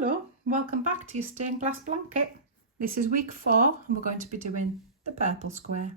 Hello, welcome back to your stained glass blanket. This is week 4 and we're going to be doing the purple square.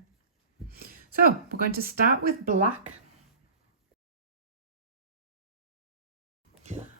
So we're going to start with black.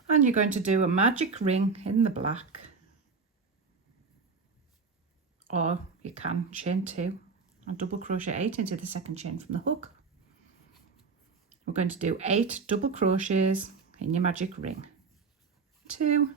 And you're going to do a magic ring in the black. Or you can chain 2 and double crochet 8 into the second chain from the hook. We're going to do 8 double crochets in your magic ring. 2,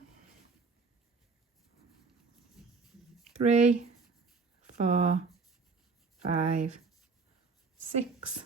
3, 4, 5, 6,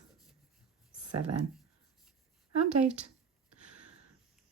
7 and 8.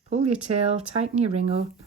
Pull your tail, tighten your ring up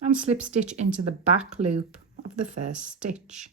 and slip stitch into the back loop of the first stitch.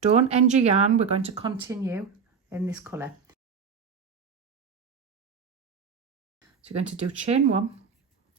Don't end your yarn, we're going to continue in this colour. So you're going to do chain 1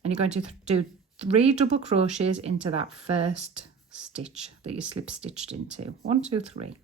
and you're going to do 3 double crochets into that first stitch that you slip stitched into. 1, 2, 3.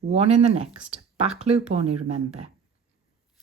1 in the next, back loop only, remember.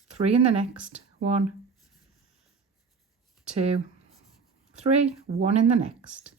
3 in the next, 1, 2, 3, 1 in the next.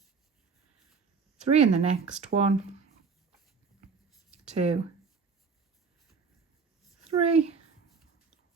3 in the next, 1, 2, 3,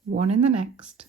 1 in the next.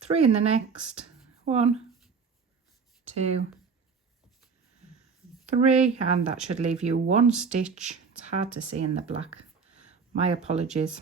3 in the next, 1, 2, 3, and that should leave you 1 stitch. It's hard to see in the black, my apologies,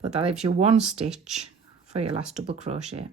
but that leaves you 1 stitch for your last double crochet.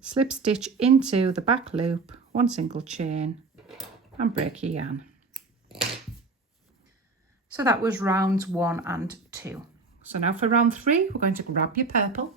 Slip stitch into the back loop, 1 single chain and break your yarn. So that was rounds 1 and 2. So now for round 3 we're going to grab your purple.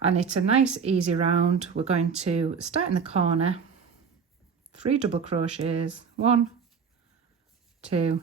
And it's a nice easy round. We're going to start in the corner, 3 double crochets, 1, 2,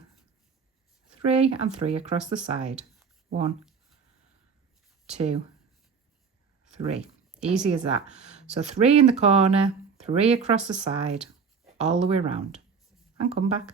3 and 3 across the side. 1, 2, 3. Easy as that. So 3 in the corner, 3 across the side, all the way around and come back.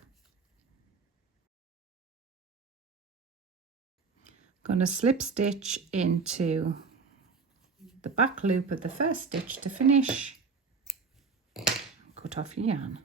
Going to slip stitch into the back loop of the first stitch to finish. Cut off your yarn.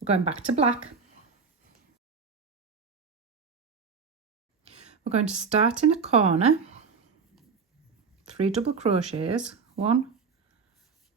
We're going back to black. We're going to start in a corner, 3 double crochets, 1,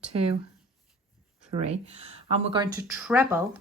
2, 3, and we're going to treble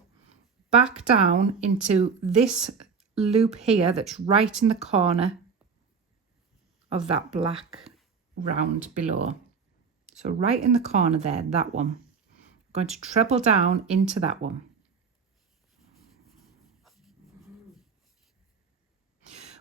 back down into this loop here that's right in the corner of that black round below. So right in the corner there, that one. I'm going to treble down into that one.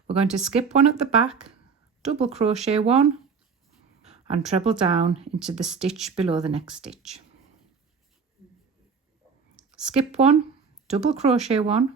We're going to skip 1 at the back, double crochet 1 and treble down into the stitch below the next stitch. Skip 1, double crochet 1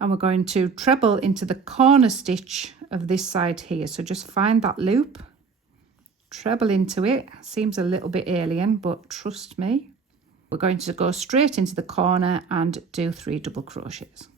and we're going to treble into the corner stitch of this side here. So just find that loop, treble into it. Seems a little bit alien, but trust me. We're going to go straight into the corner and do 3 double crochets.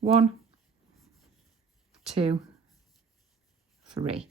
1, 2, 3.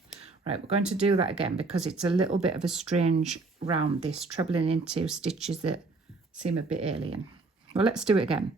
Right, we're going to do that again because it's a little bit of a strange round, this trebling into stitches that seem a bit alien. Well, let's do it again.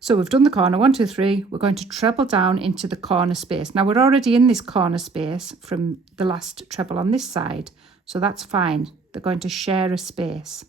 So we've done the corner, 1, 2, 3. We're going to treble down into the corner space. Now we're already in this corner space from the last treble on this side, so that's fine. They're going to share a space.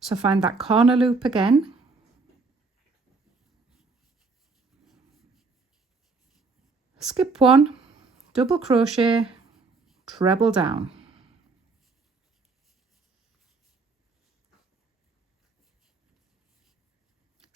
So find that corner loop again. Skip 1, double crochet, treble down.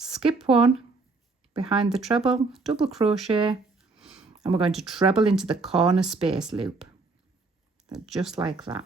Skip 1 behind the treble, double crochet, and we're going to treble into the corner space loop, just like that.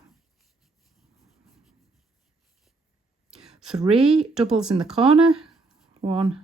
3 doubles in the corner, 1,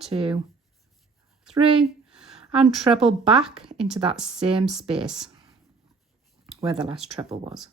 2, 3, and treble back into that same space where the last treble was.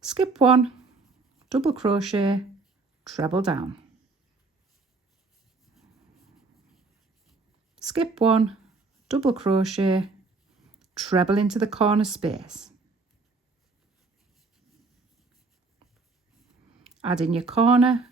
Skip 1, double crochet, treble down. Skip 1, double crochet, treble into the corner space. Add in your corner,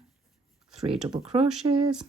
3 double crochets,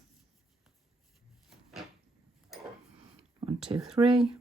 1, 2, 3,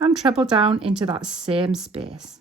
and treble down into that same space.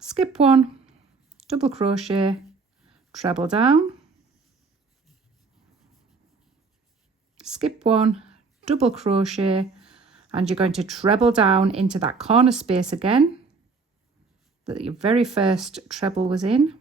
Skip 1, double crochet, treble down, skip 1, double crochet, and you're going to treble down into that corner space again that your very first treble was in,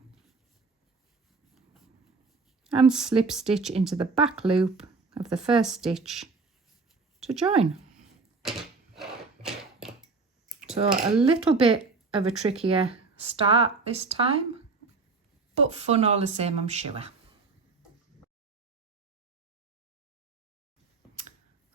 and slip stitch into the back loop of the first stitch to join. So a little bit of a trickier start this time, but fun all the same, I'm sure.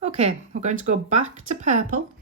Okay, we're going to go back to purple,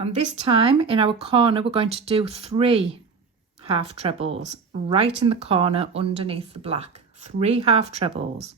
and this time in our corner we're going to do 3 half trebles right in the corner underneath the black. 3 half trebles.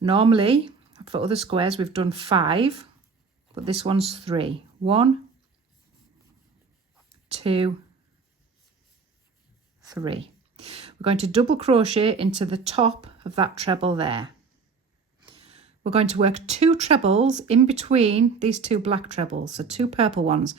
Normally for other squares we've done 5, but this one's 3. 1, 2, 3. We're going to double crochet into the top of that treble there. We're going to work 2 trebles in between these 2 black trebles, so 2 purple ones.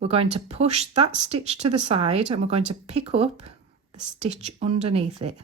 We're going to push that stitch to the side and we're going to pick up the stitch underneath it,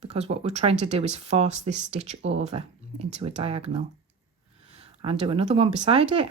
because what we're trying to do is force this stitch over into a diagonal, and do another one beside it,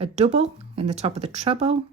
a double in the top of the treble,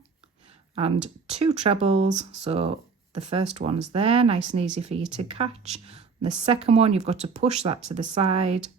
and 2 trebles. So the first one's there, nice and easy for you to catch. And the second one, you've got to push that to the side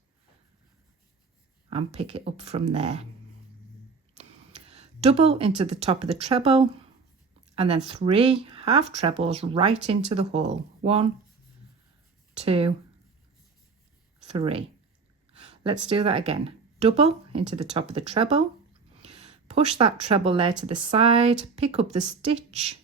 and pick it up from there. Double into the top of the treble, and then 3 half trebles right into the hole. 1, 2, 3. Let's do that again. Double into the top of the treble, push that treble there to the side, pick up the stitch,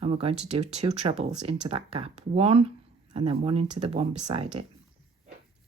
and we're going to do 2 trebles into that gap. 1, and then 1 into the one beside it.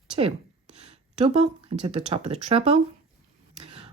2. Double into the top of the treble,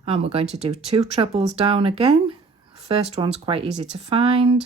and we're going to do 2 trebles down again. First one's quite easy to find.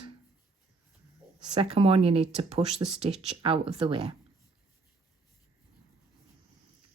Second one, you need to push the stitch out of the way.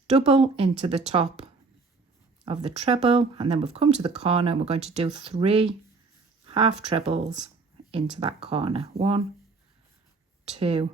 Double into the top of the treble, and then we've come to the corner and we're going to do 3 half trebles into that corner. 1, 2,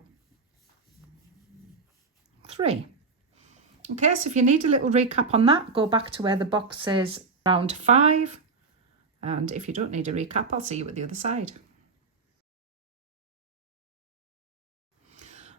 3. Okay, so if you need a little recap on that, go back to where the box says round 5. And if you don't need a recap, I'll see you at the other side.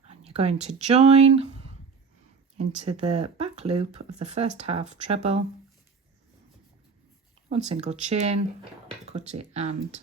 And you're going to join into the back loop of the first half treble, 1 single chain, cut it and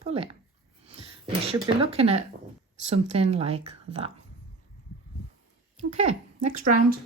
pull it. You should be looking at something like that. Okay, next round.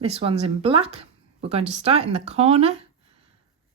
This one's in black. We're going to start in the corner.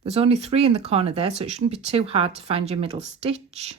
There's only 3 in the corner there, so it shouldn't be too hard to find your middle stitch.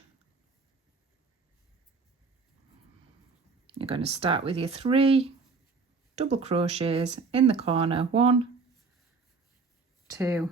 You're going to start with your 3 double crochets in the corner. 1, 2,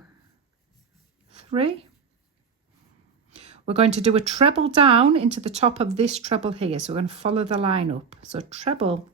3. We're going to do a treble down into the top of this treble here, so we're going to follow the line up. So treble,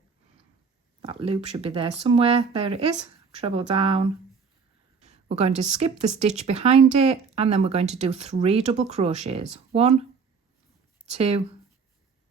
that loop should be there somewhere. There it is. Treble down. We're going to skip the stitch behind it, and then we're going to do 3 double crochets. 1, 2,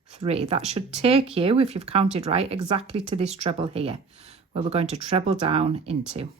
3. That should take you, if you've counted right, exactly to this treble here, where we're going to treble down into.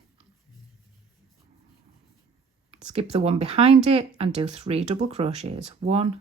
Skip the one behind it and do 3 double crochets. 1,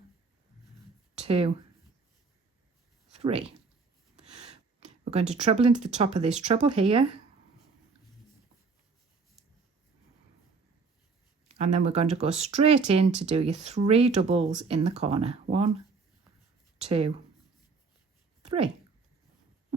2, 3. We're going to treble into the top of this treble here, and then we're going to go straight in to do your 3 doubles in the corner. 1, 2, 3.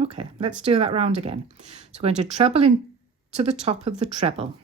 Okay, let's do that round again. So we're going to treble into the top of the treble.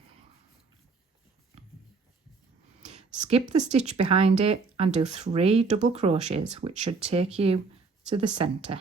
skip the stitch behind it and do 3 double crochets, which should take you to the center.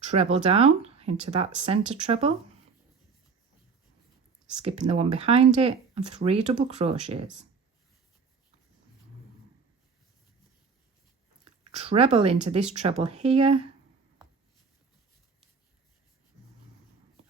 Treble down into that center treble, skipping the one behind it, and 3 double crochets. Treble into this treble here,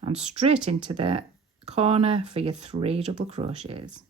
and straight into the corner for your 3 double crochets.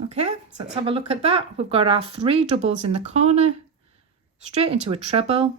Okay, so let's have a look at that. We've got our 3 doubles in the corner, straight into a treble,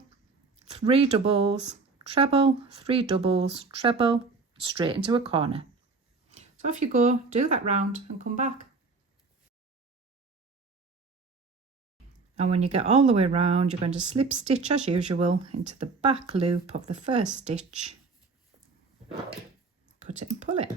3 doubles, treble, 3 doubles, treble, straight into a corner. So off you go, do that round and come back. And when you get all the way around, you're going to slip stitch as usual into the back loop of the first stitch. Cut it and pull it.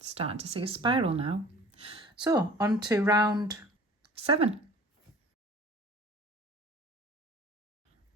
Starting to see a spiral now. So on to round 7.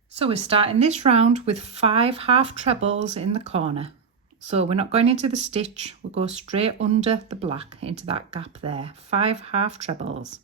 So we're starting this round with 5 half trebles in the corner. So we're not going into the stitch, we'll go straight under the black into that gap there. 5 half trebles.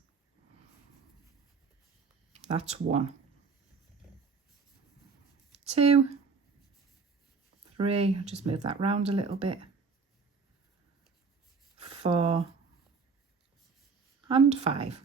That's 1, 2, 3, I'll just move that round a little bit, 4 and 5.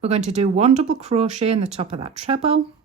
We're going to do 1 double crochet in the top of that treble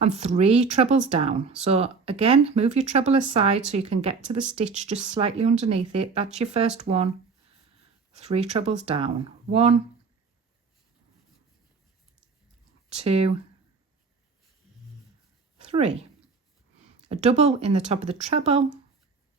and 3 trebles down. So again, move your treble aside so you can get to the stitch just slightly underneath it. That's your first one. 3 trebles down. 1, 2, 3. A double in the top of the treble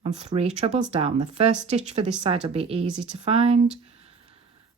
and 3 trebles down. The first stitch for this side will be easy to find.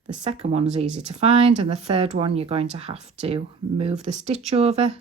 The second one's easy to find, and the third one you're going to have to move the stitch over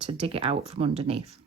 to dig it out from underneath.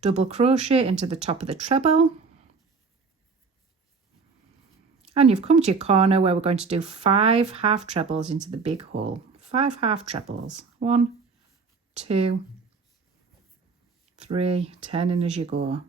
Double crochet into the top of the treble, and you've come to your corner where we're going to do 5 half trebles into the big hole. 5 half trebles. 1, 2, 3, turning as you go,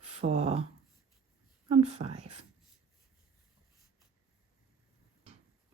4 and 5.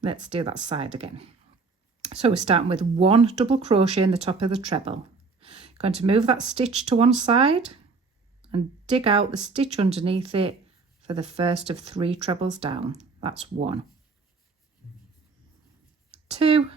Let's do that side again. So we're starting with 1 double crochet in the top of the treble. Going to move that stitch to one side and dig out the stitch underneath it for the first of 3 trebles down. That's 1, 2,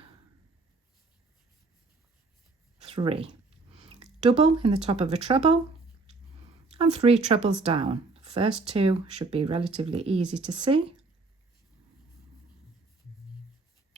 3. Double in the top of a treble and 3 trebles down. First 2 should be relatively easy to see.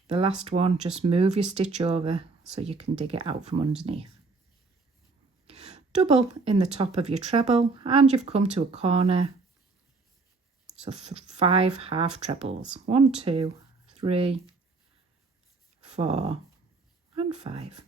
The last one, just move your stitch over so you can dig it out from underneath. Double in the top of your treble and you've come to a corner. So 5 half trebles. 1, 2, 3, 4 and 5.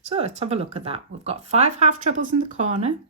So let's have a look at that. We've got 5 half trebles in the corner,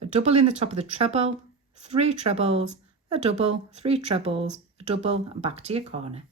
a double in the top of the treble, 3 trebles, a double, 3 trebles, a double, and back to your corner.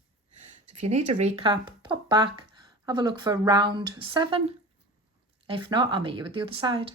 So if you need a recap, pop back, have a look for round 7. If not, I'll meet you at the other side.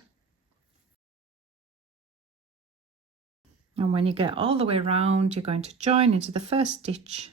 And when you get all the way around, you're going to join into the first stitch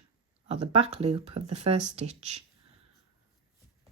or the back loop of the first stitch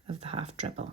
of the half treble.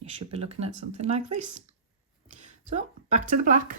You should be looking at something like this. So back to the black.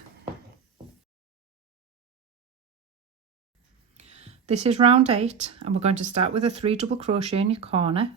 This is round 8 and we're going to start with a 3 double crochet in your corner.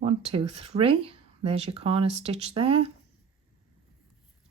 1, 2, 3. There's your corner stitch there.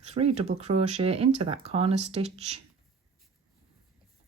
3 double crochet into that corner stitch.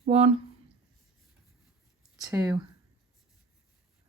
1, 2,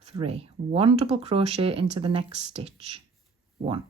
3. 1 double crochet into the next stitch. 1.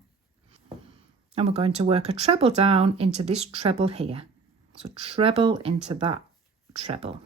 And we're going to work a treble down into this treble here. So treble into that treble.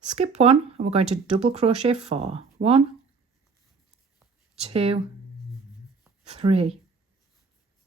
Skip 1 and we're going to double crochet 4. 1, 2, 3,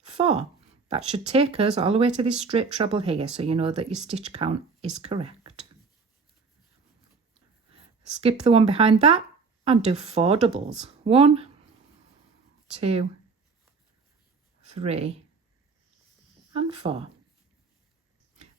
4. That should take us all the way to this straight treble here, so you know that your stitch count is correct. skip the one behind that and do 4 doubles. 1, 2, 3 and 4.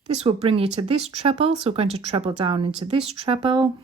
This will bring you to this treble, so we're going to treble down into this treble.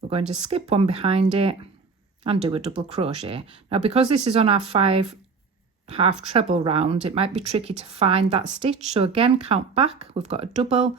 We're going to skip one behind it and do a double crochet. Now, because this is on our 5 half treble round, it might be tricky to find that stitch, so again count back. We've got a double,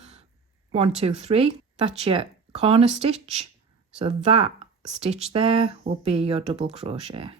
1, 2, 3. That's your corner stitch, so that stitch there will be your double crochet,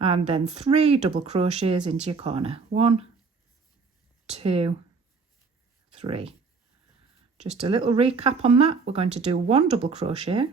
and then 3 double crochets into your corner. 1, 2, 3. Just a little recap on that. We're going to do 1 double crochet,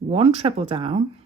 1 treble down,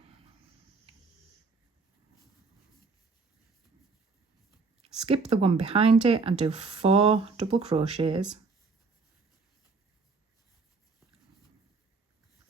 skip the one behind it and do 4 double crochets.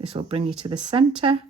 This will bring you to the center,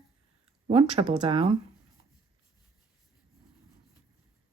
1 treble down,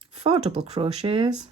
4 double crochets,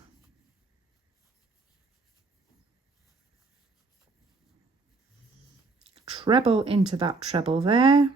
treble into that treble there,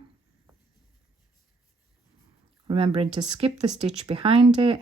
remembering to skip the stitch behind it,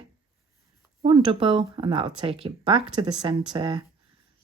1 double, and that'll take you back to the center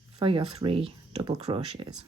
for your 3 double crochets.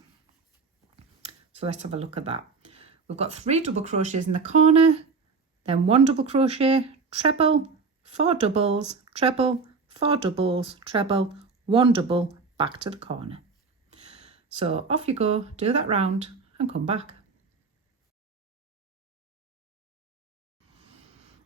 So let's have a look at that. We've got 3 double crochets in the corner, then 1 double crochet, treble, 4 doubles, treble, 4 doubles, treble, 1 double, back to the corner. So off you go, do that round and come back.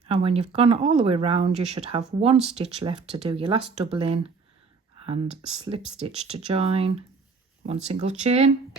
And when you've gone all the way around, you should have 1 stitch left to do your last double in and slip stitch to join, 1 single chain,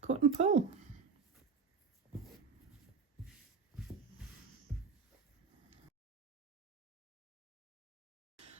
cut and pull.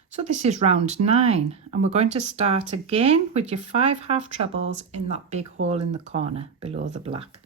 So this is round 9, and we're going to start again with your 5 half trebles in that big hole in the corner below the black.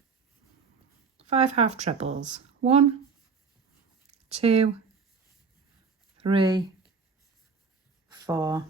5 half trebles, 1, 2, 3, 4,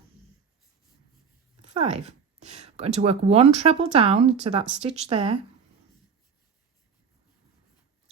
5. I'm going to work 1 treble down into that stitch there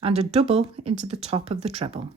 and a double into the top of the treble.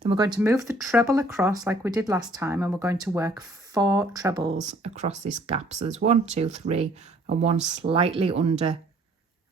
Then we're going to move the treble across like we did last time, and we're going to work 4 trebles across this gap. So there's 1, 2, 3 and 1 slightly under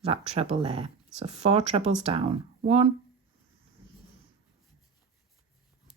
that treble there. So 4 trebles down, 1,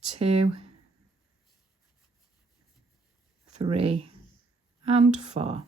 2, 3 and 4.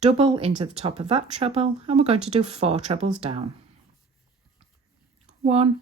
Double into the top of that treble, and we're going to do 4 trebles down. 1,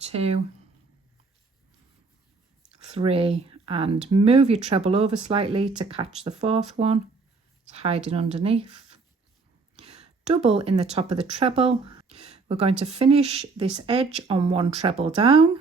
2, 3, and move your treble over slightly to catch the 4th one. It's hiding underneath. Double in the top of the treble. We're going to finish this edge on 1 treble down,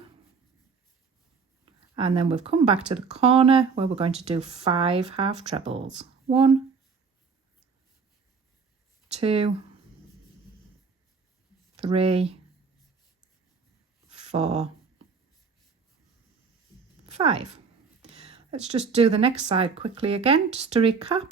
and then we've come back to the corner where we're going to do 5 half trebles. 1, 2, 3, 4, 5. Let's just do the next side quickly again, just to recap.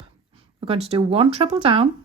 We're going to do 1 treble down,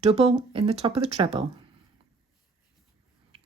double in the top of the treble.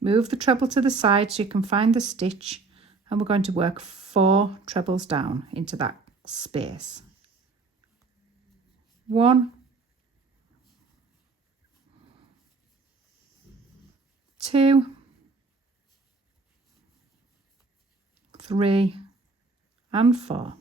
Move the treble to the side so you can find the stitch, and we're going to work 4 trebles down into that space. 1, 2, 3 and 4.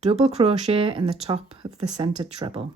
Double crochet in the top of the centered treble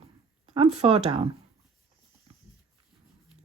and 4 down.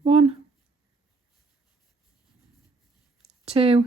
1, 2,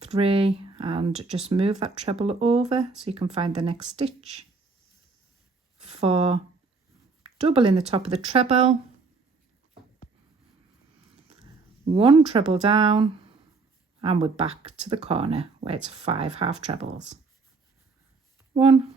3, and just move that treble over so you can find the next stitch. 4, double in the top of the treble, 1 treble down, and we're back to the corner where it's 5 half trebles. 1,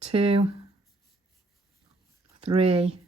2, 3,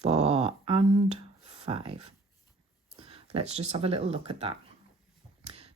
4 and 5. Let's just have a little look at that.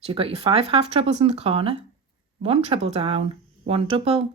So you've got your 5 half trebles in the corner, 1 treble down, 1 double,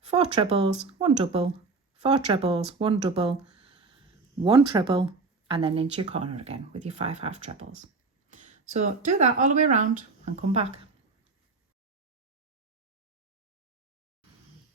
4 trebles, 1 double, 4 trebles, 1 double, 1 treble, and then into your corner again with your 5 half trebles. So do that all the way around and come back.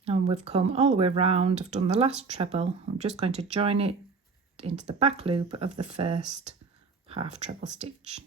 And we've come all the way around. I've done the last treble. I'm just going to join it into the back loop of the first half treble stitch.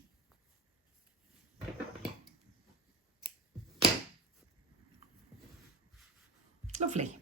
Lovely.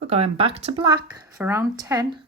We're going back to black for round 10. And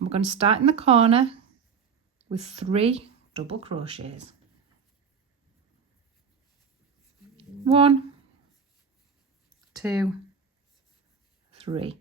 we're going to start in the corner with 3 double crochets. 1, 2, 3.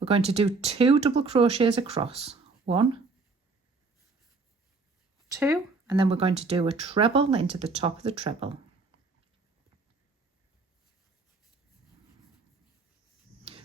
We're going to do 2 double crochets across. 1, 2, and then we're going to do a treble into the top of the treble.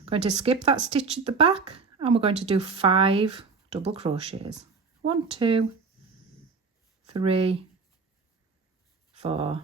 Going to skip that stitch at the back and we're going to do 5 double crochets. 1, 2, 3, 4,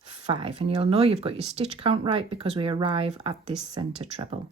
5, and you'll know you've got your stitch count right because we arrive at this center treble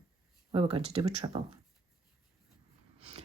where we're going to do a treble.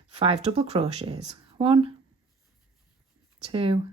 5 double crochets. 1, 2,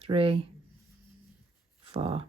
3, 4,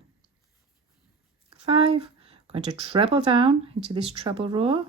5. Going to treble down into this treble row.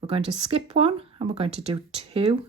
We're going to skip 1 and we're going to do 2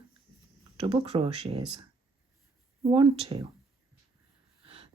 double crochets. 1, 2.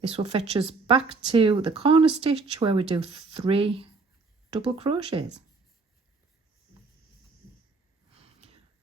This will fetch us back to the corner stitch where we do 3 double crochets.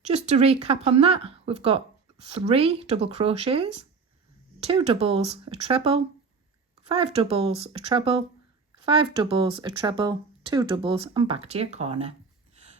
Just to recap on that, we've got 3 double crochets, 2 doubles, a treble, 5 doubles, a treble, 5 doubles, a treble, 2 doubles, and back to your corner.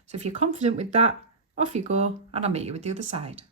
So if you're confident with that, off you go, and I'll meet you with the other side.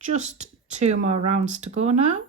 Just 2 more rounds to go now.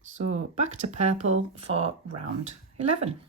So back to purple for round 11.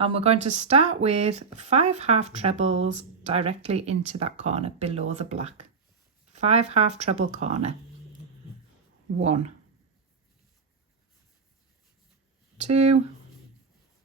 And we're going to start with 5 half trebles directly into that corner below the black. 5 half treble corner. 1, 2,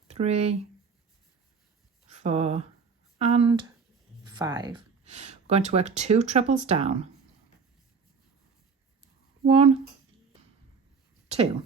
3, 4, and 5. We're going to work 2 trebles down. 1, 2.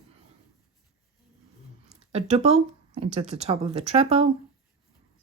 A double into the top of the treble.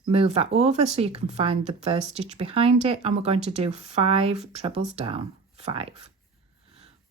Move that over so you can find the first stitch behind it, and we're going to do 5 trebles down. 5.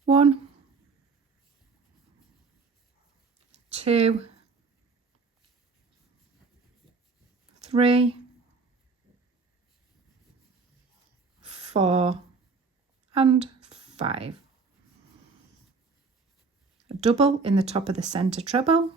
1, 2, 3, 4, and 5. A double in the top of the center treble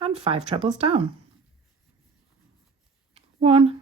and 5 trebles down. 1,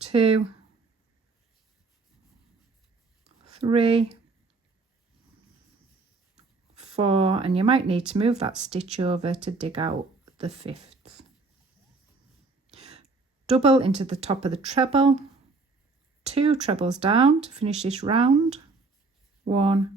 2, 3, 4, and you might need to move that stitch over to dig out the 5th. Double into the top of the treble, 2 trebles down to finish this round. 1,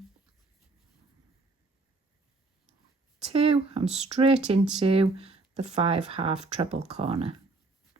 2, and straight into the 5 half treble corner.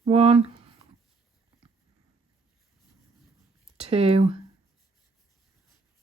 1, 2,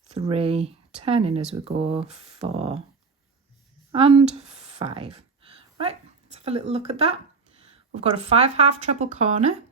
3, turning as we go, 4, and 5. Right, let's have a little look at that. We've got a 5 half treble corner,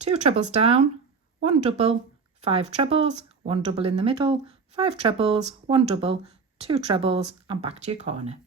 2 trebles down, 1 double, 5 trebles, 1 double in the middle, 5 trebles, 1 double, 2 trebles, and back to your corner.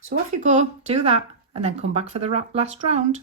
So off you go, do that, and then come back for the last round.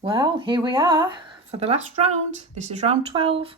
Well, here we are for the last round. This is round 12.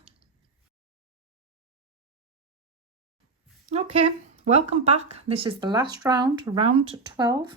Okay, welcome back. This is the last round, round 12,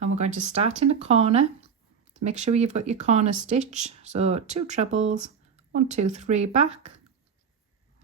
and we're going to start in a corner. Make sure you've got your corner stitch. So 2 trebles, 1, 2, 3 back,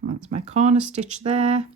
That's my corner stitch there.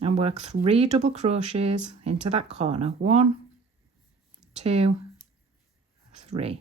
And work 3 double crochets into that corner. 1, 2, 3.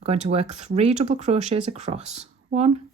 We're going to work 3 double crochets across. 1,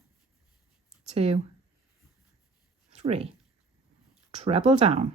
2, 3. Treble down.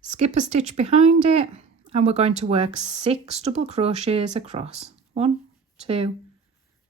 Skip a stitch behind it, and we're going to work 6 double crochets across. 1, 2,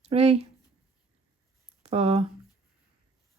3, 4,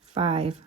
5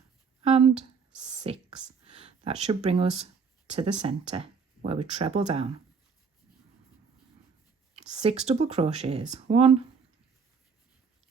and 6. That should bring us to the center where we treble down. 6 double crochets. 1,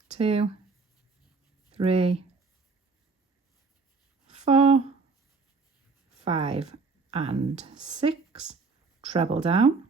2, 3, 4, 5 and 6. Treble down.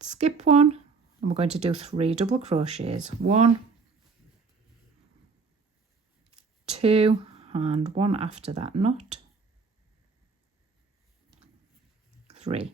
Skip one, and we're going to do 3 double crochets. 1, 2 and 1 after that knot. 3.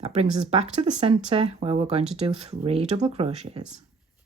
That brings us back to the center where we're going to do 3 double crochets.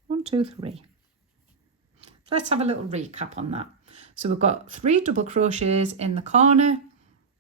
1, 2, 3. So let's have a little recap on that. So we've got 3 double crochets in the corner,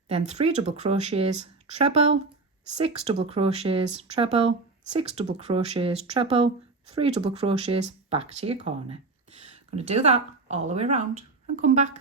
then 3 double crochets, treble, 6 double crochets, treble, 6 double crochets, treble, 3 double crochets, back to your corner. I'm going to do that all the way around and come back.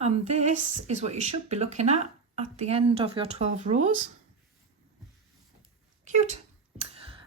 And this is what you should be looking at the end of your 12 rows. Cute.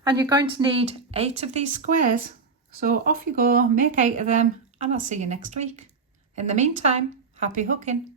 And you're going to need 8 of these squares. So off you go, make 8 of them, and I'll see you next week. In the meantime, happy hooking.